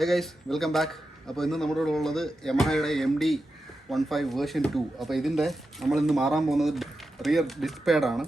Hey guys, welcome back. അപ്പോൾ ഇന്ന് നമ്മുടെ കൂടെ ഉള്ളത് യമഹയുടെ MT15 വേർഷൻ 2. അപ്പോൾ ഇതിൻ്റെ നമ്മളിന്ന് മാറാൻ പോകുന്നത് റിയർ ഡിസ്ക് പാഡാണ്.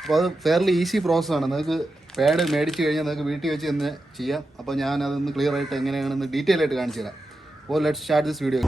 അപ്പോൾ അത് ഫെയർലി ഈസി പ്രോസസ്സാണ്. നിങ്ങൾക്ക് പാഡ് മേടിച്ച് കഴിഞ്ഞാൽ നിങ്ങൾക്ക് വീട്ടിൽ വെച്ച് തന്നെ ചെയ്യാം. അപ്പോൾ ഞാൻ അതൊന്ന് ക്ലിയർ ആയിട്ട് എങ്ങനെയാണെന്ന് ഡീറ്റെയിൽ ആയിട്ട് കാണിച്ചു തരാം. അപ്പോൾ let's start this video.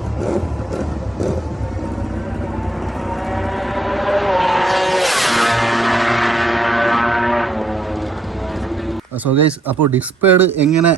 So guys, അപ്പോൾ ഡിസ്ക് പാഡ് എങ്ങനെ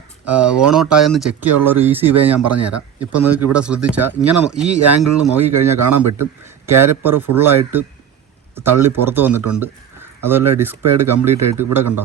ഓൺ ഔട്ടായെന്ന് ചെക്ക് ചെയ്യാനുള്ള ഒരു ഈസി വേ ഞാൻ പറഞ്ഞുതരാം. ഇപ്പോൾ നിങ്ങൾക്ക് ഇവിടെ ശ്രദ്ധിച്ചാൽ ഇങ്ങനെ ഈ ആംഗിളിൽ നോക്കിക്കഴിഞ്ഞാൽ കാണാൻ പറ്റും കാലിപ്പർ ഫുള്ളായിട്ട് തള്ളി പുറത്ത് വന്നിട്ടുണ്ട്. അതുപോലെ ഡിസ്ക് പാഡ് കംപ്ലീറ്റ് ആയിട്ട് ഇവിടെ കണ്ടോ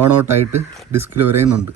ഓൺ ഔട്ടായിട്ട് ഡിസ്കിൽ വരയുന്നുണ്ട്.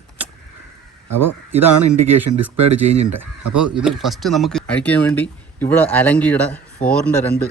അപ്പോൾ ഇതാണ് ഇൻഡിക്കേഷൻ ഡിസ്ക് പാഡ് ചേഞ്ചിൻ്റെ. അപ്പോൾ ഇത് ഫസ്റ്റ് നമുക്ക് അഴിക്കാൻ വേണ്ടി ഇവിടെ അലങ്കിയുടെ 4ൻ്റെ 2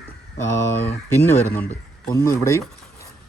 പിന്ന് വരുന്നുണ്ട്. ഒന്ന് ഇവിടെയും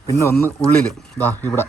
പിന്നെ ഒന്ന് ഉള്ളിൽ ഇതാ ഇവിടെ.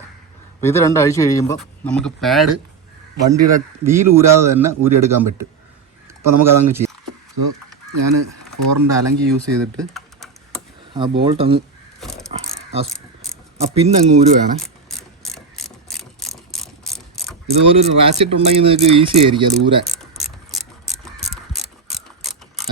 അപ്പോൾ ഇത് രണ്ടും അഴിച്ച് കഴിയുമ്പോൾ നമുക്ക് പാഡ് വണ്ടിയുടെ വീൽ ഊരാതെ തന്നെ ഊരിയെടുക്കാൻ പറ്റും. അപ്പോൾ നമുക്കതങ്ങ് ചെയ്യാം. സോ ഞാൻ 4ൻ്റെ അലങ്കി യൂസ് ചെയ്തിട്ട് ആ ബോൾട്ട് അങ്ങ് ആ പിന്നങ്ങ് ഊരുവാണ്. ഇതുപോലൊരു റാസിറ്റ് ഉണ്ടെങ്കിൽ നിങ്ങൾക്ക് ഈസി ആയിരിക്കും അത് ഊരാൻ.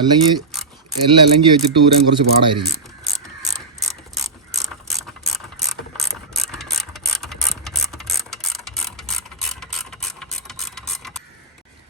അല്ലെങ്കിൽ എല്ലാം അലങ്കി വെച്ചിട്ട് ഊരാൻ കുറച്ച് പാടായിരിക്കും.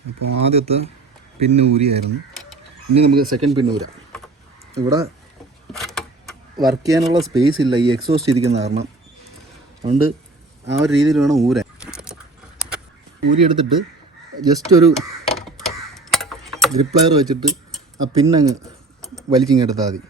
അപ്പോൾ ആദ്യത്തെ പിന്ന് ഊരിയായിരുന്നു. ഇനി നമുക്ക് സെക്കൻഡ് പിന്ന് ഊരാം. ഇവിടെ വർക്ക് ചെയ്യാനുള്ള സ്പേസ് ഇല്ല ഈ എക്സോസ്റ്റ് ഇരിക്കുന്ന കാരണം. അതുകൊണ്ട് ആ ഒരു രീതിയിൽ വേണം ഊരാൻ. ഊരിയെടുത്തിട്ട് ജസ്റ്റ് ഒരു ഗ്രിപ്പ് പ്ലെയർ വെച്ചിട്ട് ആ പിന്നങ്ങ് വലിച്ചിങ്ങെടുത്താൽ മതി.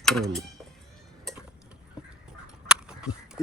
ഇത്രയേ ഉള്ളൂ.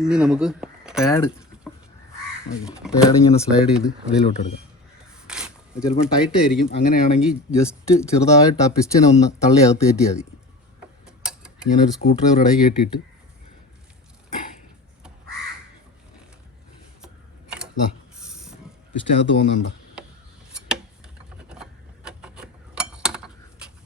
ഇനി നമുക്ക് പാഡിങ്ങനെ സ്ലൈഡ് ചെയ്ത് വെളിയിലോട്ട് എടുക്കാം. ചിലപ്പോൾ ടൈറ്റ് ആയിരിക്കും. അങ്ങനെയാണെങ്കിൽ ജസ്റ്റ് ചെറുതായിട്ട് ആ പിസ്റ്റനെ ഒന്ന് തള്ളി അകത്ത് കയറ്റിയാൽ മതി. ഇങ്ങനെ ഒരു സ്ക്രൂ ഡ്രൈവർ ഇടയിൽ കയറ്റിയിട്ട് അതാ പിസ്റ്റൻ അകത്ത് പോകുന്നുണ്ടോ?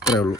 അത്രേ ഉള്ളൂ.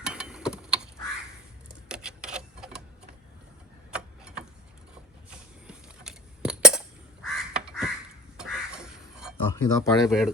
ഇതാ പഴയ പാഡ്.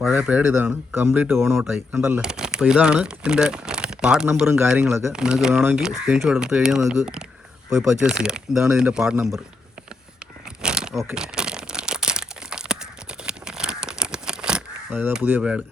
പഴയ പാഡ് ഇതാണ്. കംപ്ലീറ്റ് ഓൺ ഔട്ടായി കണ്ടല്ലോ. അപ്പോൾ ഇതാണ് ഇതിൻ്റെ പാർട്ട് നമ്പറും കാര്യങ്ങളൊക്കെ. നിങ്ങൾക്ക് വേണമെങ്കിൽ സ്ക്രീൻഷോട്ട് എടുത്ത് കഴിഞ്ഞാൽ നിങ്ങൾക്ക് പോയി പർച്ചേസ് ചെയ്യാം. ഇതാണ് ഇതിൻ്റെ പാർട്ട് നമ്പർ. ഓക്കെ, അതായത് പുതിയ പാഡ്.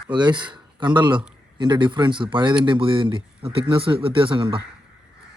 അപ്പോൾ ഗൈസ് കണ്ടല്ലോ ഇതിൻ്റെ ഡിഫറൻസ് പഴയതിൻ്റെയും പുതിയതിൻ്റെയും തിക്നെസ് വ്യത്യാസം കണ്ടോ.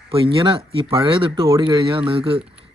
അപ്പോൾ ഇങ്ങനെ ഈ പഴയതിട്ട് ഓടിക്കഴിഞ്ഞാൽ നിങ്ങൾക്ക്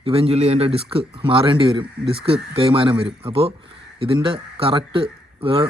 ഇവഞ്ച്വലി അതിൻ്റെ ഡിസ്ക് മാറേണ്ടി വരും, ഡിസ്ക് തേയ്മാനം വരും. അപ്പോൾ ഇതിൻ്റെ കറക്റ്റ്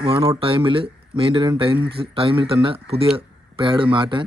വേൺ ഔട്ട് ടൈമിൽ മെയിൻ്റനൻസ് ടൈമിൽ തന്നെ പുതിയ പാഡ് മാറ്റാൻ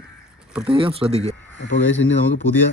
പ്രത്യേകം ശ്രദ്ധിക്കുക. അപ്പോൾ ഗൈസ് ഇനി നമുക്ക് പുതിയ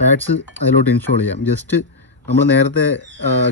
പാഡ്സ് അതിലോട്ട് ഇൻസ്റ്റാൾ ചെയ്യാം. ജസ്റ്റ് നമ്മൾ നേരത്തെ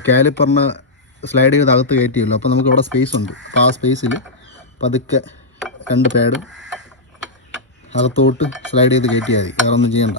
കാലിപ്പറിന് സ്ലൈഡ് ചെയ്ത് അകത്ത് കയറ്റിയല്ലോ. അപ്പോൾ നമുക്ക് അവിടെ സ്പേസ് ഉണ്ട്. അപ്പോൾ ആ സ്പേസിൽ പതുക്കെ 2 പാഡ് അകത്തോട്ട് സ്ലൈഡ് ചെയ്ത് കയറ്റിയാൽ മതി. വേറെ ഒന്നും ചെയ്യണ്ട.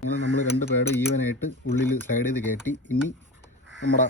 അങ്ങനെ നമ്മൾ 2 പാഡ് ഈവനായിട്ട് ഉള്ളിൽ സ്ലൈഡ് ചെയ്ത് കയറ്റി. ഇനി നമ്മുടെ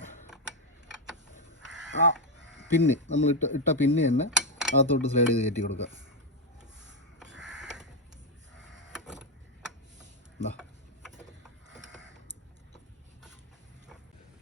ആ പിന്ന് നമ്മൾ ഇട്ട പിന്ന് തന്നെ അകത്തോട്ട് സ്ലൈഡ് ചെയ്ത് കയറ്റി കൊടുക്കുക. എന്താ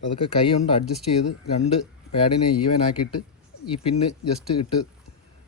അതൊക്കെ കൈ കൊണ്ട് അഡ്ജസ്റ്റ് ചെയ്ത് 2 പാഡിനെ ഈവൻ ആക്കിയിട്ട് ഈ പിന്ന് ജസ്റ്റ് ഇട്ട്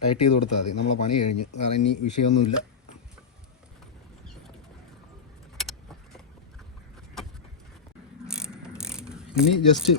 ടൈറ്റ് ചെയ്ത് കൊടുത്താൽ മതി. നമ്മളെ പണി കഴിഞ്ഞു. വേറെ ഇനി വിഷയമൊന്നുമില്ല. ഇനി ജസ്റ്റ്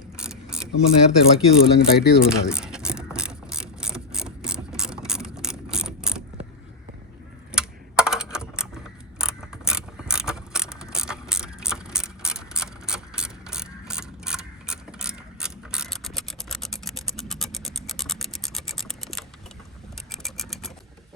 നമ്മൾ നേരത്തെ ഇളക്കിയതുപോലെ അങ്ങ് ടൈറ്റ് ചെയ്ത് കൊടുത്താൽ മതി.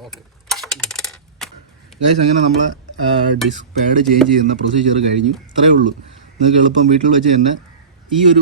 ഓക്കെ ഗൈസ്, അങ്ങനെ നമ്മളെ ഡിസ്ക് പാഡ് ചേഞ്ച് ചെയ്യുന്ന പ്രൊസീജിയർ കഴിഞ്ഞു. ഇത്രയേ ഉള്ളൂ. നിങ്ങൾക്ക് എളുപ്പം വീട്ടിൽ വെച്ച് തന്നെ ഈ ഒരു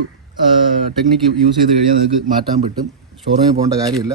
ടെക്നിക്ക് യൂസ് ചെയ്ത് കഴിഞ്ഞാൽ നിങ്ങൾക്ക് മാറ്റാൻ പറ്റും. ഷോറൂമിൽ പോകേണ്ട കാര്യമില്ല.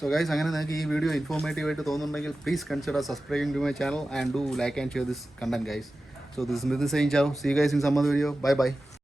സോ ഗൈസ്, അങ്ങനെ നിങ്ങൾക്ക് ഈ വീഡിയോ ഇൻഫോർമേറ്റീവ് ആയിട്ട് തോന്നുന്നുണ്ടെങ്കിൽ please consider subscribing to my channel and do like and share this content guys. So this is Nitin saying ciao. See you guys in some other video. Bye bye.